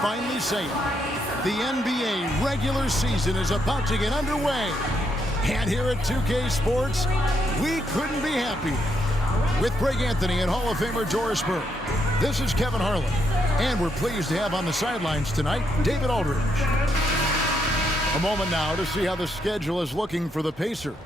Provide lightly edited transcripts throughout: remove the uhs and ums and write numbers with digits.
finally say it. The NBA regular season is about to get underway. And here at 2K Sports, we couldn't be happier. With Greg Anthony and Hall of Famer Doris Burke, this is Kevin Harlan. And we're pleased to have on the sidelines tonight, David Aldridge. A moment now to see how the schedule is looking for the Pacers.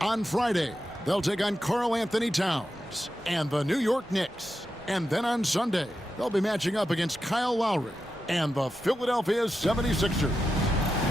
On Friday, they'll take on Karl Anthony Towns and the New York Knicks. And then on Sunday, they'll be matching up against Kyle Lowry and the Philadelphia 76ers.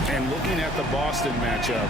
And looking at the Boston matchup,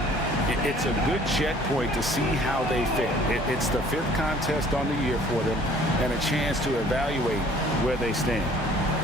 it's a good checkpoint to see how they fit. It's the 5th contest on the year for them and a chance to evaluate where they stand.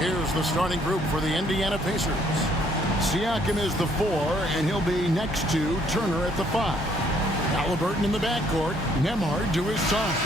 Here's the starting group for the Indiana Pacers. Siakam is the 4, and he'll be next to Turner at the 5. Halliburton in the backcourt, Nembhard to his side.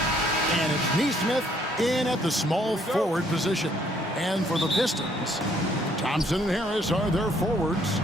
And it's Nesmith in at the small forward position. And for the Pistons, Thompson and Harris are their forwards.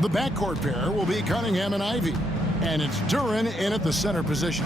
The backcourt pair will be Cunningham and Ivy. And it's Duren in at the center position.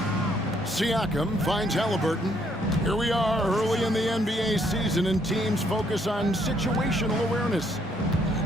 Siakam finds Halliburton. Here we are early in the NBA season, and teams focus on situational awareness.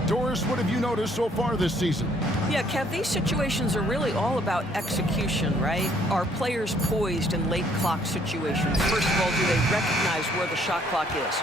Doris, what have you noticed so far this season? Yeah, Kev, these situations are really all about execution, right? Are players poised in late clock situations? First of all, do they recognize where the shot clock is?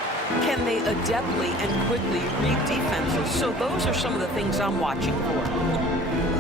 Can they adeptly and quickly read defenses? So those are some of the things I'm watching for.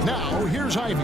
Now, here's Ivy.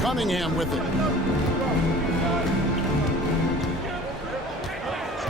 Cunningham with it.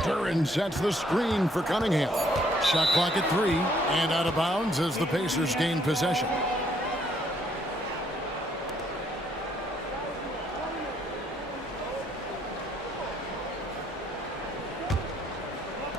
Duren sets the screen for Cunningham. Shot clock at 3 and out of bounds as the Pacers gain possession.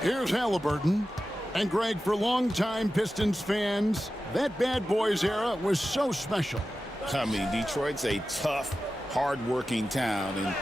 Here's Halliburton. And Greg, for longtime Pistons fans, that bad boys era was so special. I mean, Detroit's a tough, hard-working town, and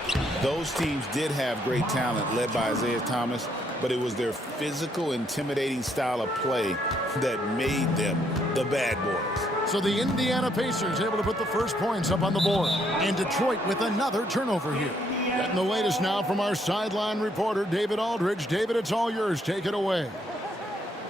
those teams did have great talent led by Isaiah Thomas, but it was their physical, intimidating style of play that made them the bad boys. So the Indiana Pacers able to put the first points up on the board, and Detroit with another turnover here. Getting the latest now from our sideline reporter, David Aldridge. David, it's all yours. Take it away.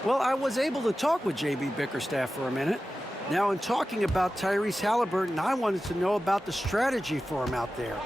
Well, I was able to talk with J.B. Bickerstaff for a minute. Now, in talking about Tyrese Halliburton, I wanted to know about the strategy for him out there.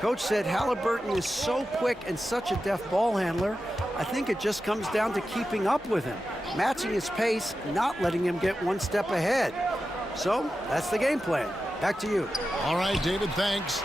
Coach said Halliburton is so quick and such a deft ball handler, I think it just comes down to keeping up with him, matching his pace, not letting him get one step ahead. So, that's the game plan. Back to you. All right, David, thanks.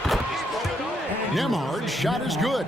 Nembhard's shot is good.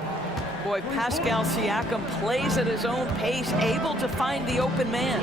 Boy, Pascal Siakam plays at his own pace, able to find the open man.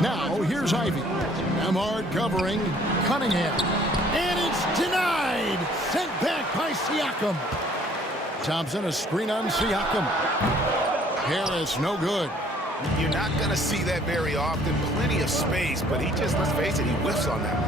Now, here's Ivy. Nembhard covering Cunningham. And it's denied. Sent back by Siakam. Thompson, a screen on Siakam. Harris, no good. You're not going to see that very often. Plenty of space, but he just, let's face it, he whiffs on that.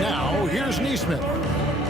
Now, here's Nesmith.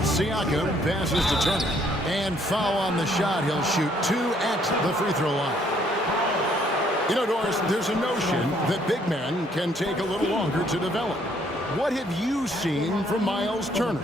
Siakam passes to Turner. And foul on the shot. He'll shoot 2 at the free throw line. You know, Doris, there's a notion that big men can take a little longer to develop. What have you seen from Miles Turner?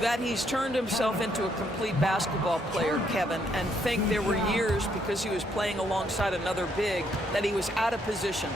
That he's turned himself into a complete basketball player, Kevin, and think there were years because he was playing alongside another big that he was out of position.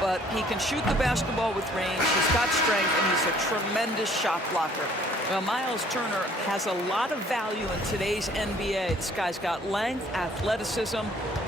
But he can shoot the basketball with range, he's got strength, and he's a tremendous shot blocker. Well, Miles Turner has a lot of value in today's NBA. This guy's got length, athleticism,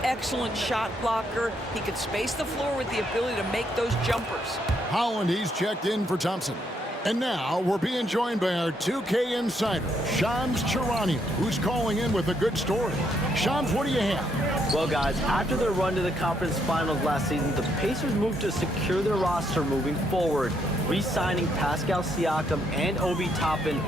excellent shot blocker. He can space the floor with the ability to make those jumpers. Holland, he's checked in for Thompson. And now we're being joined by our 2K insider, Shams Charania, who's calling in with a good story. Shams, what do you have? Well, guys, after their run to the conference finals last season, the Pacers moved to secure their roster moving forward, re-signing Pascal Siakam and Obi Toppin,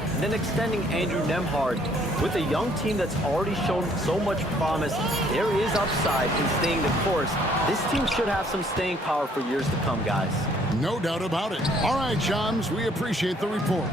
then extending Andrew Nembhard. With a young team that's already shown so much promise, there is upside in staying the course. This team should have some staying power for years to come, guys. No doubt about it. All right, Shams, we appreciate the report.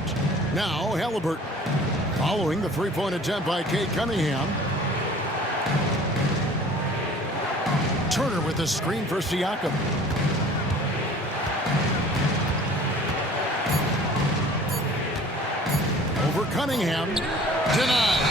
Now, Halliburton. Following the three-point attempt by Kate Cunningham. Turner with a screen for Siakam. Over Cunningham. Denied.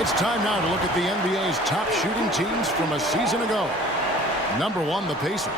It's time now to look at the NBA's top shooting teams from a season ago. Number 1, the Pacers.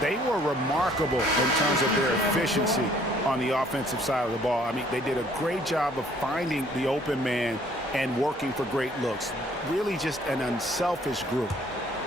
They were remarkable in terms of their efficiency on the offensive side of the ball. I mean, they did a great job of finding the open man and working for great looks. Really just an unselfish group.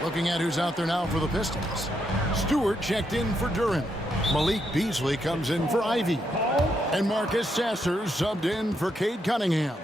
Looking at who's out there now for the Pistons. Stewart checked in for Duren. Malik Beasley comes in for Ivy. And Marcus Sasser subbed in for Cade Cunningham.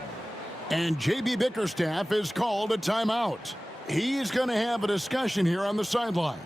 And J.B. Bickerstaff is called a timeout. He's going to have a discussion here on the sideline.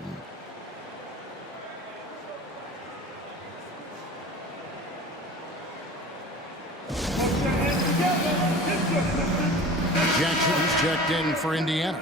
Jackson's checked in for Indiana.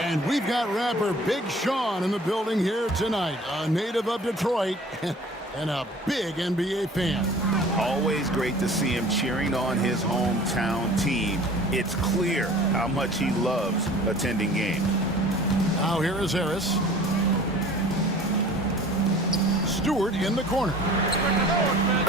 And we've got rapper Big Sean in the building here tonight, a native of Detroit and a big NBA fan. Always great to see him cheering on his hometown team. It's clear how much he loves attending games. Now here is Harris. Stewart in the corner.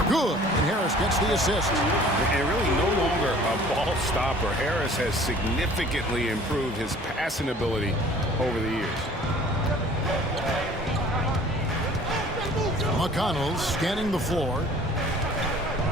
Good. And Harris gets the assist. And really no longer a ball stopper. Harris has significantly improved his passing ability over the years. McConnell scanning the floor.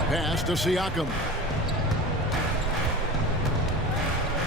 Pass to Siakam.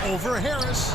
Over Harris.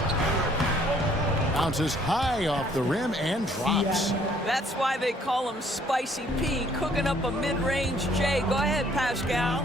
Bounces high off the rim and drops. That's why they call him Spicy P, cooking up a mid-range J. Go ahead, Pascal.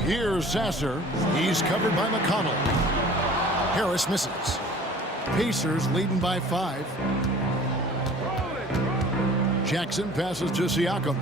Here's Sasser. He's covered by McConnell. Harris misses. Pacers leading by 5. Jackson passes to Siakam.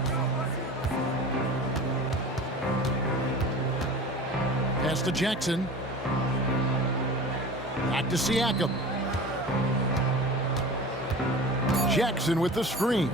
Pass to Jackson. Back to Siakam. Jackson with the screen.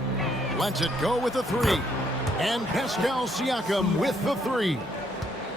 Lets it go with the 3. And Pascal Siakam with the 3.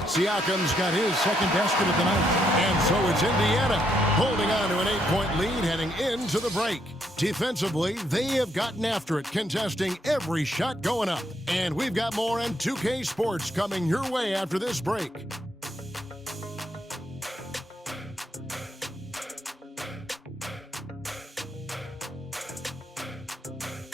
Siakam's got his second basket of the night. And so it's Indiana holding on to an 8-point lead heading into the break. Defensively, they have gotten after it, contesting every shot going up. And we've got more on 2K Sports coming your way after this break.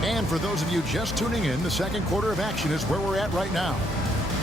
And for those of you just tuning in, the second quarter of action is where we're at right now.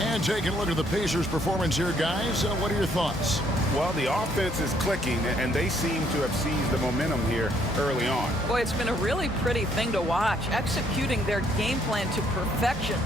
And taking a look at the Pacers' performance here, guys, what are your thoughts? Well, the offense is clicking, and they seem to have seized the momentum here early on. Boy, it's been a really pretty thing to watch, executing their game plan to perfection.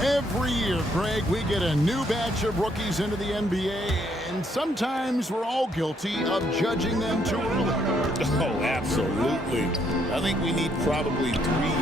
Every year, Greg, we get a new batch of rookies into the NBA, and sometimes we're all guilty of judging them too early. Oh, absolutely. I think we need probably 3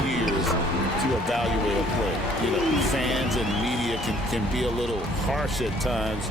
years to evaluate a play. You know, fans and media can be a little harsh at times,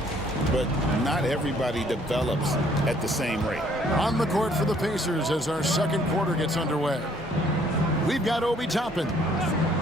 but not everybody develops at the same rate. On the court for the Pacers as our second quarter gets underway. We've got Obi Toppin.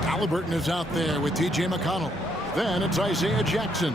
Halliburton is out there with T.J. McConnell. Then it's Isaiah Jackson.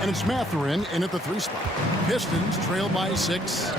And it's Mathurin in at the 3 spot. Pistons trail by 6.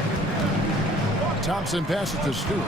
Thompson passes to Stewart.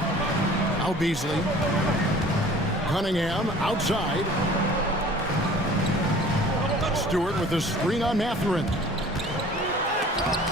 Now Beasley. Cunningham outside. Stewart with the screen on Mathurin.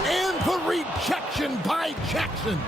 And the rejection by Jackson.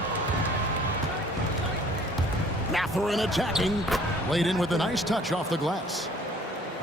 Mathurin attacking. Laid in with a nice touch off the glass.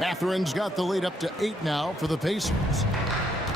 Mathurin's got the lead up to 8 now for the Pacers.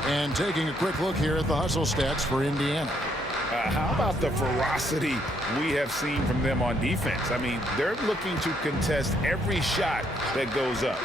And taking a quick look here at the hustle stats for Indiana. How about the ferocity we have seen from them on defense? I mean, they're looking to contest every shot that goes up.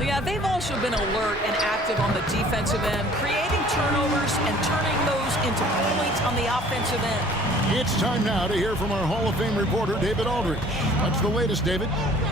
Yeah, they've also been alert and active on the defensive end, creating turnovers and turning those into points on the offensive end. It's time now to hear from our Hall of Fame reporter, David Aldridge. What's the latest, David?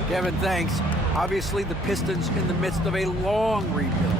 Kevin, thanks. Obviously, the Pistons in the midst of a long rebuild.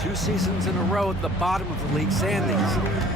2 seasons in a row at the bottom of the league standings.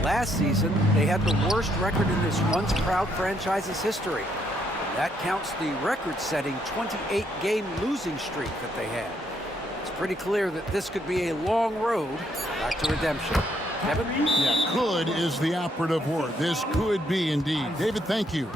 Last season, they had the worst record in this once proud franchise's history. That counts the record-setting 28-game losing streak that they had. It's pretty clear that this could be a long road back to redemption. Kevin? Yeah, could is the operative word. This could be indeed. David, thank you.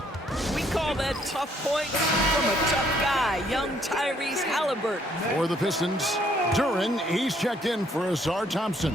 We call that tough points from a tough guy, young Tyrese Halliburton. For the Pistons, Duren, he's checked in for Asar Thompson.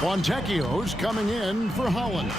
Fontecchio's coming in for Holland.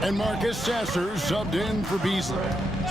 And Marcus Sasser subbed in for Beasley.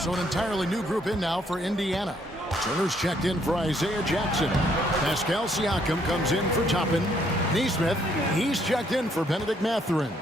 So an entirely new group in now for Indiana. Turner's checked in for Isaiah Jackson. Pascal Siakam comes in for Toppin. Neesmith, he's checked in for Benedict Mathurin.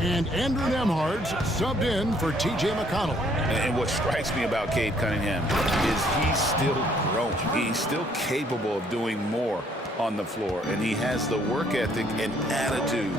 And Andrew Nembhard's subbed in for T.J. McConnell. And what strikes me about Cade Cunningham is he's still growing. He's still capable of doing more on the floor. And he has the work ethic and attitude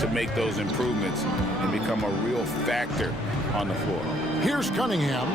to make those improvements and become a real factor on the floor. Here's Cunningham.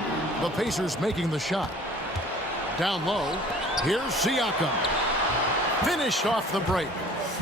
The Pacers making the shot. Down low, here's Siakam. Finished off the break.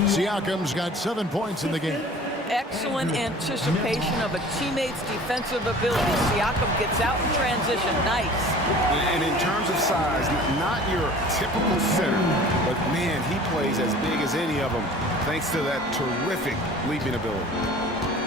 Siakam's got 7 points in the game. Excellent anticipation of a teammate's defensive ability. Siakam gets out in transition. Nice. And in terms of size, not your typical center, but man, he plays as big as any of them thanks to that terrific leaping ability.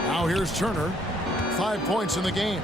Now here's Turner. 5 points in the game.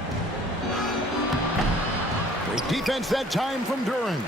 Great defense that time from Duren.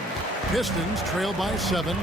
Pistons trail by 7.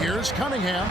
Here's Cunningham.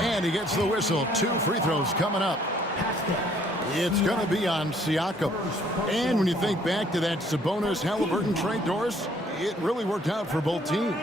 And he gets the whistle. 2 free throws coming up. It's going to be on Siakam. And when you think back to that Sabonis-Halliburton trade, Doris, it really worked out for both teams.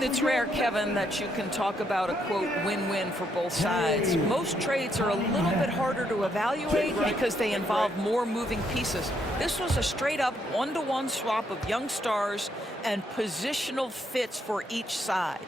It's rare, Kevin, that you can talk about a, quote, win-win for both sides. Most trades are a little bit harder to evaluate because they involve more moving pieces. This was a straight-up one-to-one swap of young stars and positional fits for each side.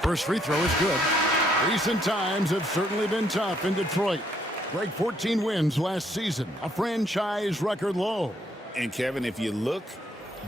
First free throw is good. Recent times have certainly been tough in Detroit. Break 14 wins last season, a franchise record low. And Kevin, if you look,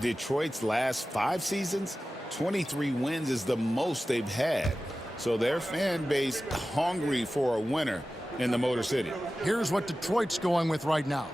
Detroit's last 5 seasons, 23 wins is the most they've had. So their fan base hungry for a winner in the Motor City. Here's what Detroit's going with right now.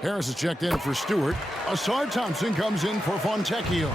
Harris is checked in for Stewart. Asar Thompson comes in for Fontecchio.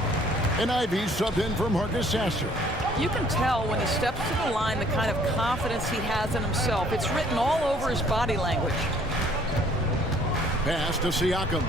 And Ivey subbed in for Marcus Sasser. You can tell when he steps to the line the kind of confidence he has in himself. It's written all over his body language. Pass to Siakam.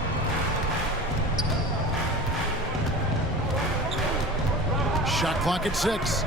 Shot clock at 6.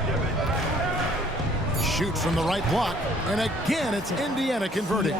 Shoots from the right block. And again, it's Indiana converting.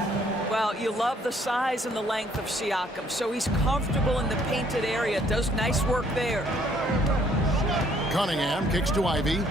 Well, you love the size and the length of Siakam. So he's comfortable in the painted area. Does nice work there. Cunningham kicks to Ivey.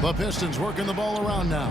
The Pistons working the ball around now.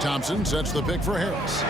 Thompson sets the pick for Harris.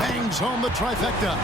Bangs home the trifecta.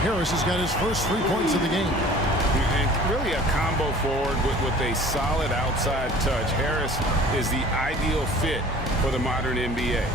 Harris has got his first 3 points of the game. And really a combo forward with a solid outside touch. Harris is the ideal fit for the modern NBA.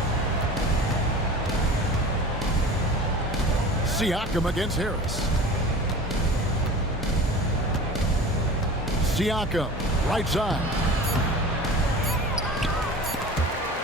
Siakam against Harris. Siakam, right side.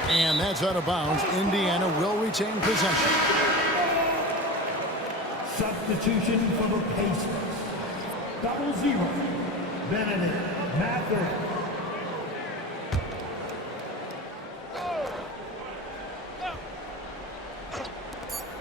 And that's out of bounds. Indiana will retain possession. Substitution for the Pacers. 0-0. Benedict Mathurin.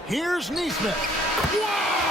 Here's Neesmith. Wow!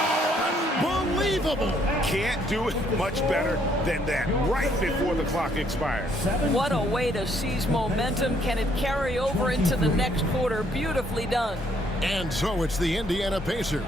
Unbelievable! Can't do it much better than that right before the clock expires. What a way to seize momentum. Can it carry over into the next quarter? Beautifully done. And so it's the Indiana Pacers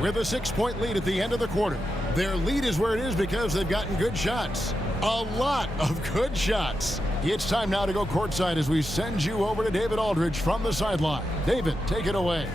with a 6-point lead at the end of the quarter. Their lead is where it is because they've gotten good shots. A lot of good shots. It's time now to go courtside as we send you over to David Aldridge from the sideline. David, take it away.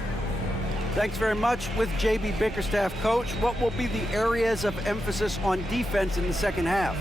Thanks very much. With J.B. Bickerstaff, Coach, what will be the areas of emphasis on defense in the second half?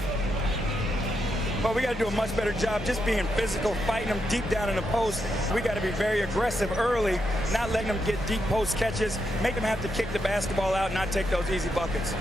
Well, we got to do a much better job just being physical, fighting them deep down in the post. We got to be very aggressive early, not letting them get deep post catches, make them have to kick the basketball out, not take those easy buckets.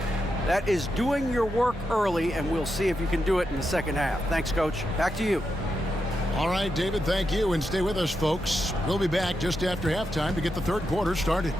That is doing your work early, and we'll see if you can do it in the second half. Thanks, Coach. Back to you. All right, David, thank you, and stay with us, folks. We'll be back just after halftime to get the third quarter started.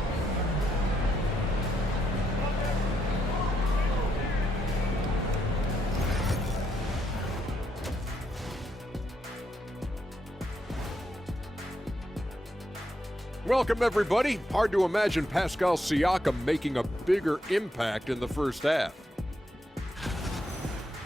Welcome, everybody. Hard to imagine Pascal Siakam making a bigger impact in the first half.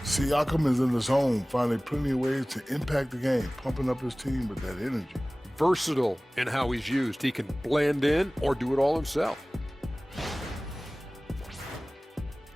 Siakam is in the zone, finding plenty of ways to impact the game, pumping up his team with that energy. Versatile in how he's used. He can blend in or do it all himself.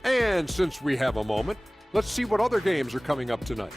And since we have a moment, let's see what other games are coming up tonight.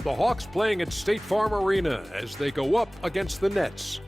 The Hawks playing at State Farm Arena as they go up against the Nets.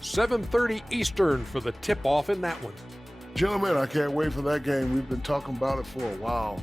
7:30 Eastern for the tip-off in that one. Gentlemen, I can't wait for that game. We've been talking about it for a while.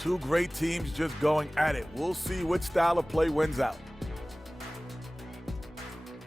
Two great teams just going at it. We'll see which style of play wins out.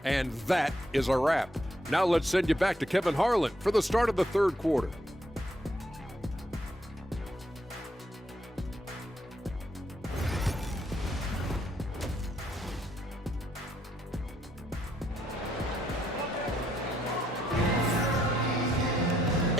And that is a wrap. Now let's send you back to Kevin Harlan for the start of the third quarter.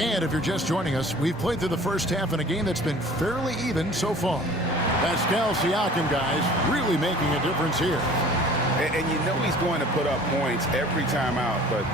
And if you're just joining us, we've played through the first half in a game that's been fairly even so far. Pascal Siakam, guys, really making a difference here. And you know he's going to put up points every time out, but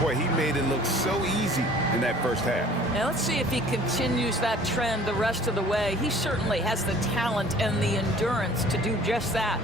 boy, he made it look so easy in that first half. Now let's see if he continues that trend the rest of the way. He certainly has the talent and the endurance to do just that.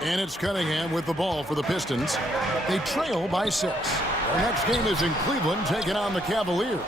And it's Cunningham with the ball for the Pistons. They trail by 6. Their next game is in Cleveland, taking on the Cavaliers.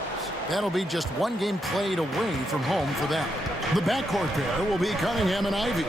That'll be just one game played away from home for them. The backcourt pair will be Cunningham and Ivy.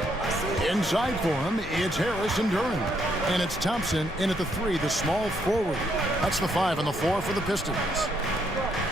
Inside for him, it's Harris and Duran. And it's Thompson in at the 3, the small forward. That's the 5 and the 4 for the Pistons.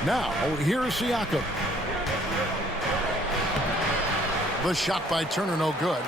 Now, here's Siakam. The shot by Turner, no good.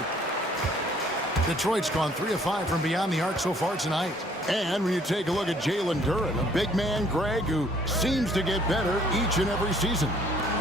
Detroit's gone 3 of 5 from beyond the arc so far tonight. And when you take a look at Jalen Duran, a big man, Greg, who seems to get better each and every season.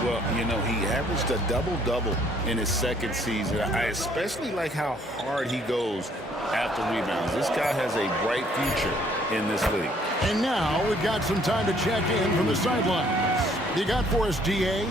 Well, you know, he averaged a double-double in his second season. I especially like how hard he goes after rebounds. This guy has a bright future in this league. And now we've got some time to check in from the sidelines. You got for us, D.A.?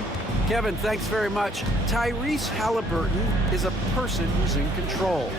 Kevin, thanks very much. Tyrese Halliburton is a person who's in control.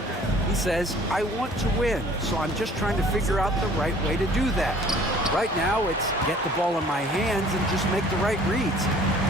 He says, I want to win, so I'm just trying to figure out the right way to do that. Right now, it's get the ball in my hands and just make the right reads.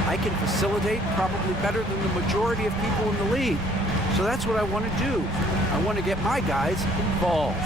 I can facilitate probably better than the majority of people in the league. So that's what I want to do. I want to get my guys involved.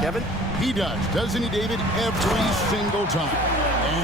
Kevin? He does, doesn't he, David? Every single time.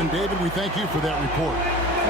And, David, we thank you for that report.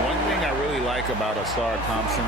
One thing I really like about Asar Thompson,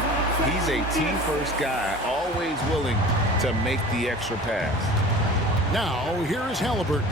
he's a team-first guy, always willing to make the extra pass. Now, here is Halliburton.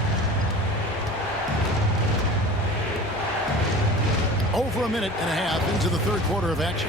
Over a minute and a half into the third quarter of action.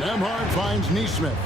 Nembhard finds Nesmith.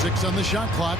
6 on the shot clock.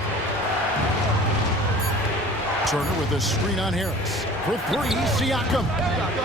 Turner with a screen on Harris. For 3, Siakam.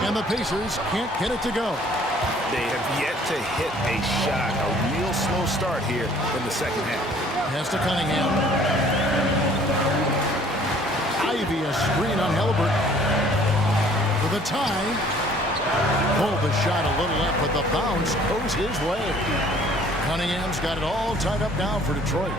And the Pacers can't get it to go. They have yet to hit a shot. A real slow start here in the second half. Pass to Cunningham. Ivy, a screen on Halliburton. For the tie. Pulled the shot a little left, but the bounce goes his way. Cunningham's got it all tied up now for Detroit.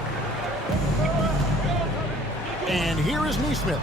And here is Nesmith.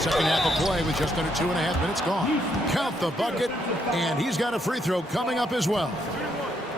Second half of play with just under 2.5 minutes gone. Count the bucket, and he's got a free throw coming up as well.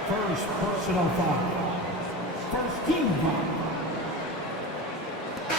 First personal foul. First team foul.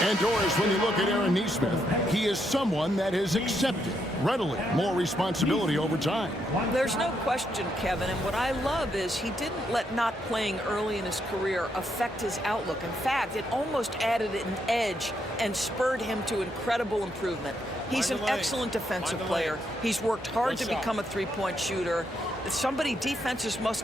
And Doris, when you look at Aaron Nesmith, he is someone that has accepted readily more responsibility over time. There's no question, Kevin, and what I love is he didn't let not playing early in his career affect his outlook. In fact, it almost added an edge and spurred him to incredible improvement. He's an excellent defensive player. He's worked hard to become a three-point shooter. It's somebody defenses must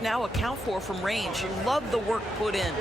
now account for from range. Love the work put in.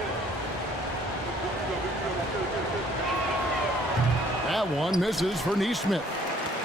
That one misses for Nesmith.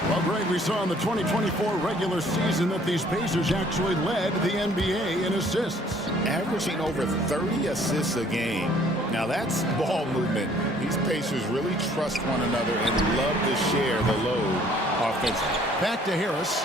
Well, Greg, we saw in the 2024 regular season that these Pacers actually led the NBA in assists. Averaging over 30 assists a game. Now that's ball movement. These Pacers really trust one another and love to share the load offensively. Back to Harris.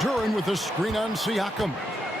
Duran with a screen on Siakam.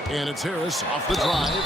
And it's Harris off the drive.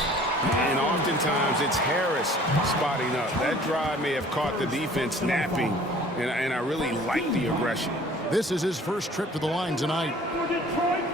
And oftentimes it's Harris spotting up. That drive may have caught the defense napping, and I really like the aggression. This is his first trip to the line tonight. For Detroit,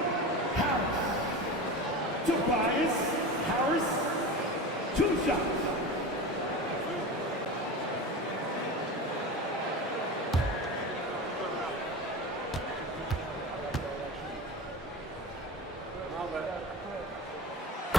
Tobias Harris, 2 shots.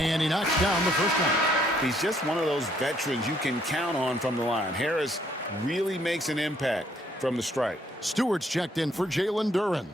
And he knocks down the first one. He's just one of those veterans you can count on from the line. Harris really makes an impact from the stripe. Stewart's checked in for Jalen Duran.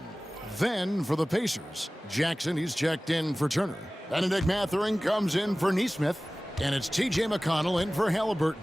Then for the Pacers, Jackson, he's checked in for Turner. Benedict Mathurin comes in for Nesmith. And it's T.J. McConnell in for Halliburton.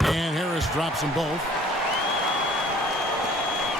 And Harris drops them both.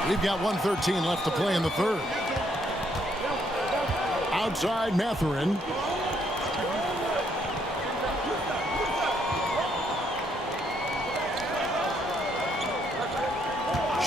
We've got 1:13 left to play in the third. Outside Mathurin.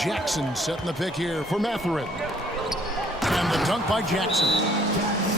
Jackson setting the pick here for Mathurin. And the dunk by Jackson.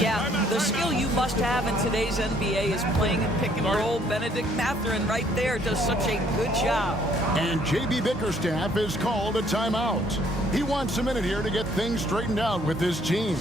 Yeah, the skill you must have in today's NBA is playing in pick and roll. Benedict Mathurin right there does such a good job. And J.B. Bickerstaff is called a timeout. He wants a minute here to get things straightened out with his team.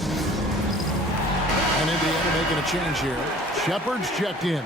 And Indiana making a change here. Shepard's checked in.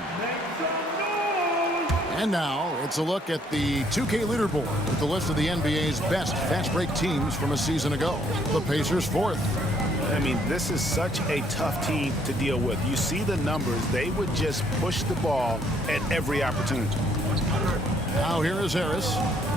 And now it's a look at the 2K leaderboard with the list of the NBA's best fast break teams from a season ago. The Pacers 4th. I mean, this is such a tough team to deal with. You see the numbers. They would just push the ball at every opportunity. Now here is Harris.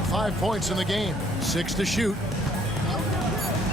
5 points in the game. 6 to shoot.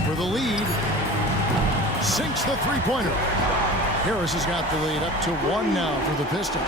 For the lead. Sinks the three-pointer. Harris has got the lead up to 1 now for the Pistons.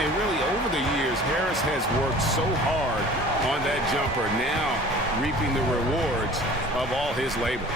And really, over the years, Harris has worked so hard on that jumper, now reaping the rewards of all his labor.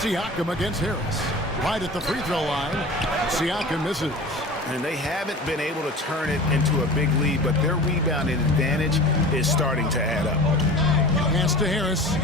Siakam against Harris. Right at the free throw line. Siakam misses. And they haven't been able to turn it into a big lead, but their rebounding advantage is starting to add up. Pass to Harris.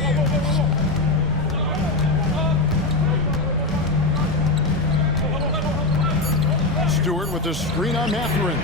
Stewart with the screen on Mathurin.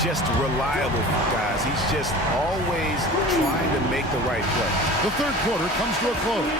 Just reliable, guys. He's just always trying to make the right play. The third quarter comes to a close.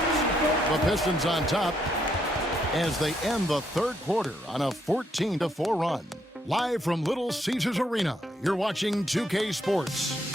The Pistons on top as they end the third quarter on a 14-4 run. Live from Little Caesars Arena, you're watching 2K Sports.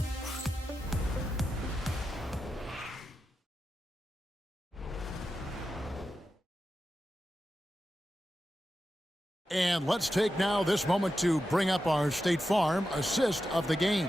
And let's take now this moment to bring up our State Farm assist of the game.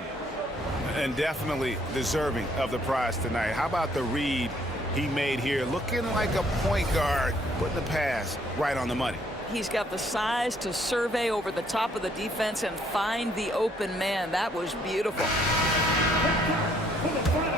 And definitely deserving of the prize tonight. How about the read he made here? Looking like a point guard, putting the pass right on the money. He's got the size to survey over the top of the defense and find the open man. That was beautiful.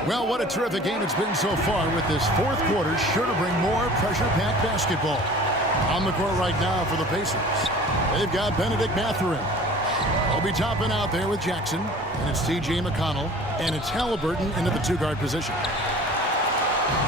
Well, what a terrific game it's been so far, with this fourth quarter sure to bring more pressure-packed basketball. On the court right now for the Pacers, they've got Benedict Mathurin. They'll be topping out there with Jackson, and it's T.J. McConnell, and it's Halliburton into the two-guard position.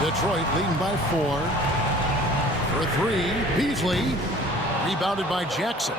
Detroit leading by 4. For 3, Beasley, rebounded by Jackson.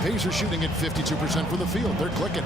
Pacers shooting at 52% from the field. They're clicking.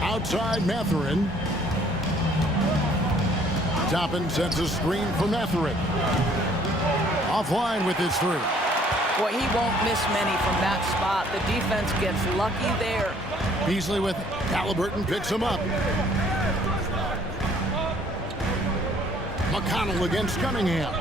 Outside Mathurin. Toppin sends a screen for Mathurin. Offline with his 3. Boy, he won't miss many from that spot. The defense gets lucky there. Beasley with it. Halliburton picks him up. McConnell against Cunningham.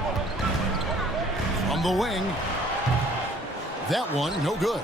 From the wing. That one, no good.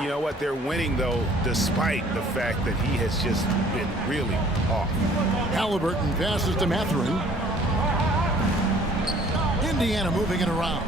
You know what? They're winning, though, despite the fact that he has just been really off. Halliburton passes to Mathurin. Indiana moving it around.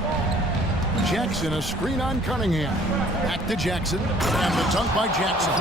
Jackson, a screen on Cunningham. Back to Jackson, and the dunk by Jackson.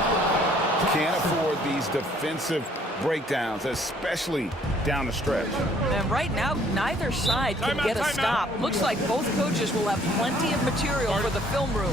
Can't afford these defensive breakdowns, especially down the stretch. And right now, neither side can get a stop. Looks like both coaches will have plenty of material for the film room.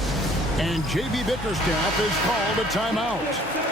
And J.B. Bickerstaff has called a timeout.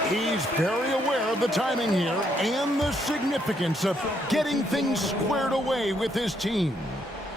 He's very aware of the timing here and the significance of getting things squared away with his team.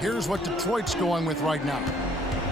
Here's what Detroit's going with right now.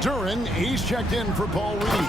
Duran, he's checked in for Paul Reed.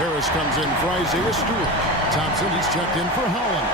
Harris comes in for Isaiah Stewart. Thompson, he's checked in for Holland.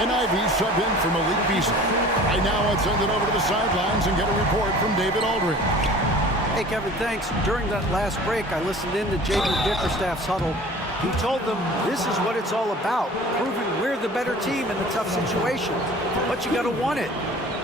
And Ivy subbed in for Malik Beasley. Right now, I'd send it over to the sidelines and get a report from David Aldridge. Hey, Kevin, thanks. During that last break, I listened in to J.B. Bickerstaff's huddle. He told them this is what it's all about, proving we're the better team in the tough situations. But you got to want it.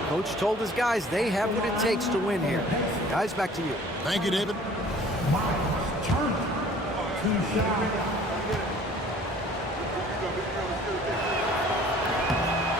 Coach told his guys they have what it takes to win here. Guys, back to you. Thank you, David.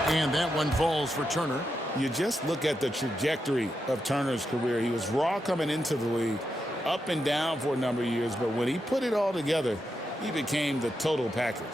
And that one falls for Turner. You just look at the trajectory of Turner's career. He was raw coming into the league, up and down for a number of years, but when he put it all together, he became the total package.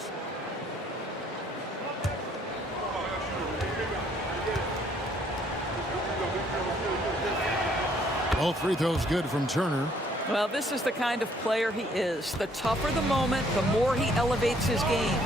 All free throws good from Turner. Well, this is the kind of player he is. The tougher the moment, the more he elevates his game.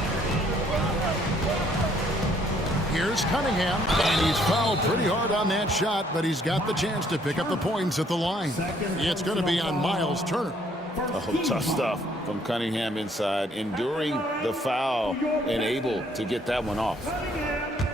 Here's Cunningham, and he's fouled pretty hard on that shot, but he's got the chance to pick up the points at the line. It's going to be on Miles Turner. Oh, tough stuff from Cunningham inside, enduring the foul and able to get that one off.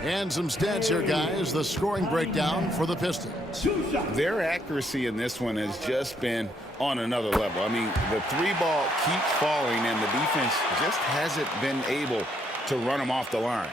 And some stats here, guys. The scoring breakdown for the Pistons. Their accuracy in this one has just been on another level. I mean, the three ball keeps falling, and the defense just hasn't been able to run them off the line.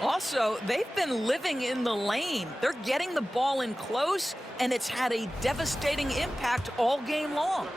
Also, they've been living in the lane. They're getting the ball in close, and it's had a devastating impact all game long.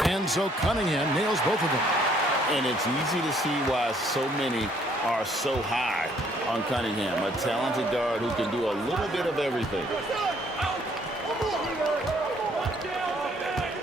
And so Cunningham nails both of them. And it's easy to see why so many are so high on Cunningham, a talented guard who can do a little bit of everything.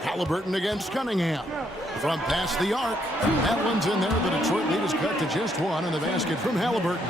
Halliburton against Cunningham. From past the arc. That one's in there. The Detroit lead is cut to just one, and the basket from Halliburton.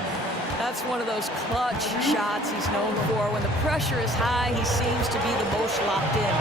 That's one of those clutch shots he's known for. When the pressure is high, he seems to be the most locked in.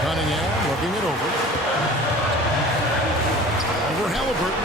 Cunningham looking it over. Over Halliburton.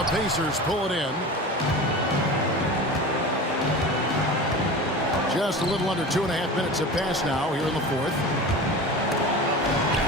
The Pacers pull it in. Just a little under 2.5 minutes have passed now here in the fourth.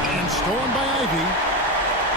And stolen by Ivy.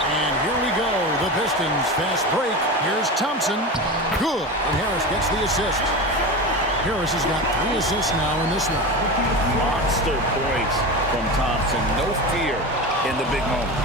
And here we go. The Pistons fast break. Here's Thompson. Good. And Harris gets the assist. Harris has got 3 assists now in this one. Monster points from Thompson. No fear in the big moment.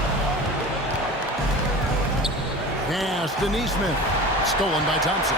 Pass to Neesmith. Stolen by Thompson.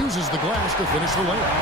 Uses the glass to finish the layup.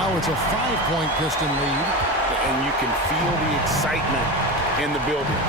Now it's a 5-point Piston lead. And you can feel the excitement in the building.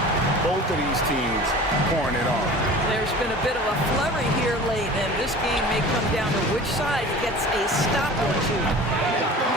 Both of these teams pouring it on. There's been a bit of a flurry here late, and this game may come down to which side gets a stop or two.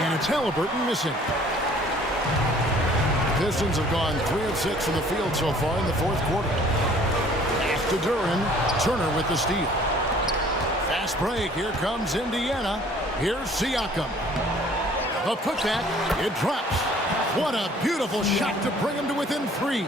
And it's Halliburton missing. Pistons have gone 3 of 6 from the field so far in the fourth quarter. Pass to Duran. Turner with the steal. Fast break. Here comes Indiana. Here's Siakam. A putback. It drops. What a beautiful shot to bring him to within 3.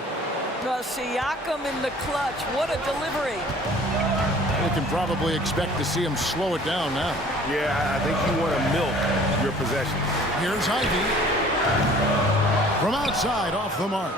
Siakam in the clutch. What a delivery. We can probably expect to see him slow it down now. Yeah, I think you want to milk your possession. Here's Ivy. From outside, off the mark.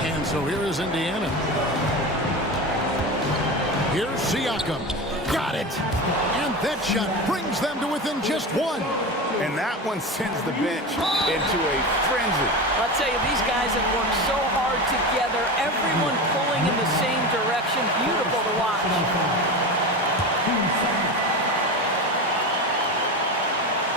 And so here is Indiana. Here's Siakam. Got it. And that shot brings them to within just 1. And that one sends the bench into a frenzy. I'll tell you, these guys have worked so hard together. Everyone pulling in the same direction. Beautiful to watch.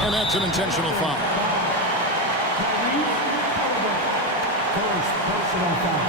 And that's an intentional foul. First personal foul.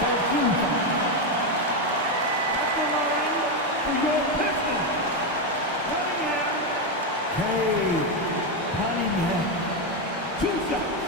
13 foul. At the line for your Pistons. Cunningham. 2 shots.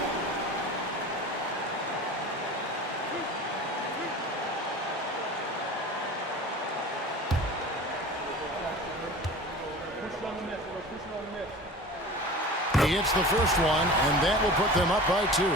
He hits the first one, and that will put them up by 2.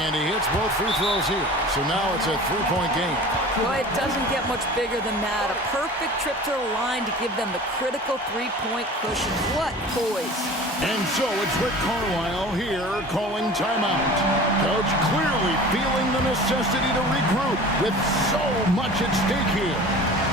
And he hits both free throws here. So now it's a 3-point game. Well, it doesn't get much bigger than that. A perfect trip to the line to give them the critical 3-point cushion. What poise. And so it's Rick Carlisle here calling timeout. Coach clearly feeling the necessity to regroup with so much at stake here.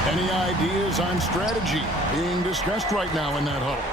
Any ideas on strategy being discussed right now in that huddle?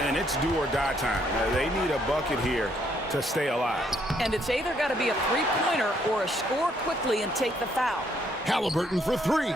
And it's do or die time. They need a bucket here to stay alive. And it's either got to be a 3-pointer or a score quickly and take the foul. Halliburton for 3.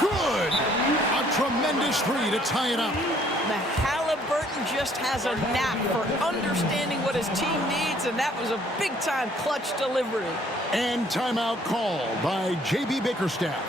Good! A tremendous 3 to tie it up. Now, Halliburton just has a knack for understanding what his team needs, and that was a big-time clutch delivery. And timeout called by J.B. Bickerstaff.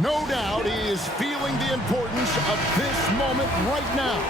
No doubt he is feeling the importance of this moment right now.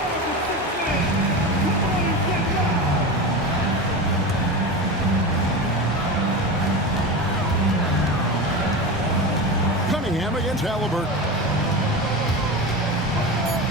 Cunningham against Halliburton.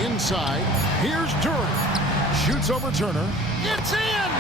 Inside, here's Turner. Shoots over Turner. It's in!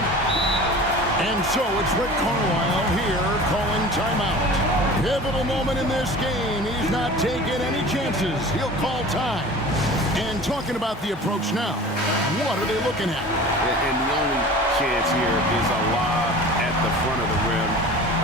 And so it's Rick Carlisle here calling timeout. Pivotal moment in this game. He's not taking any chances. He'll call time. And talking about the approach now, what are they looking at? And the only chance here is a lob at the front of the rim.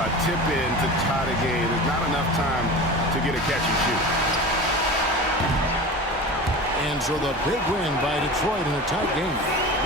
A tip in to tie the game. There's not enough time to get a catch and shoot. And so the big win by Detroit in a tight game.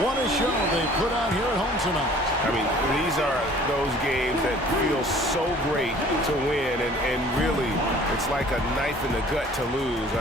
What a show they put on here at home tonight. I mean, these are those games that feel so great to win, and really, it's like a knife in the gut to lose.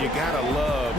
You gotta love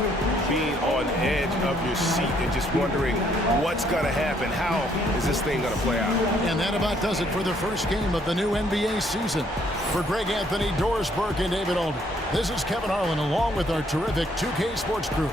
being on the edge of your seat and just wondering what's gonna happen. How is this thing gonna play out? And that about does it for the first game of the new NBA season. For Greg Anthony, Doris Burke, and David Alden, this is Kevin Harlan along with our terrific 2K Sports crew,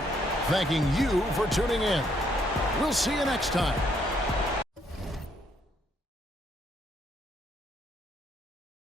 thanking you for tuning in. We'll see you next time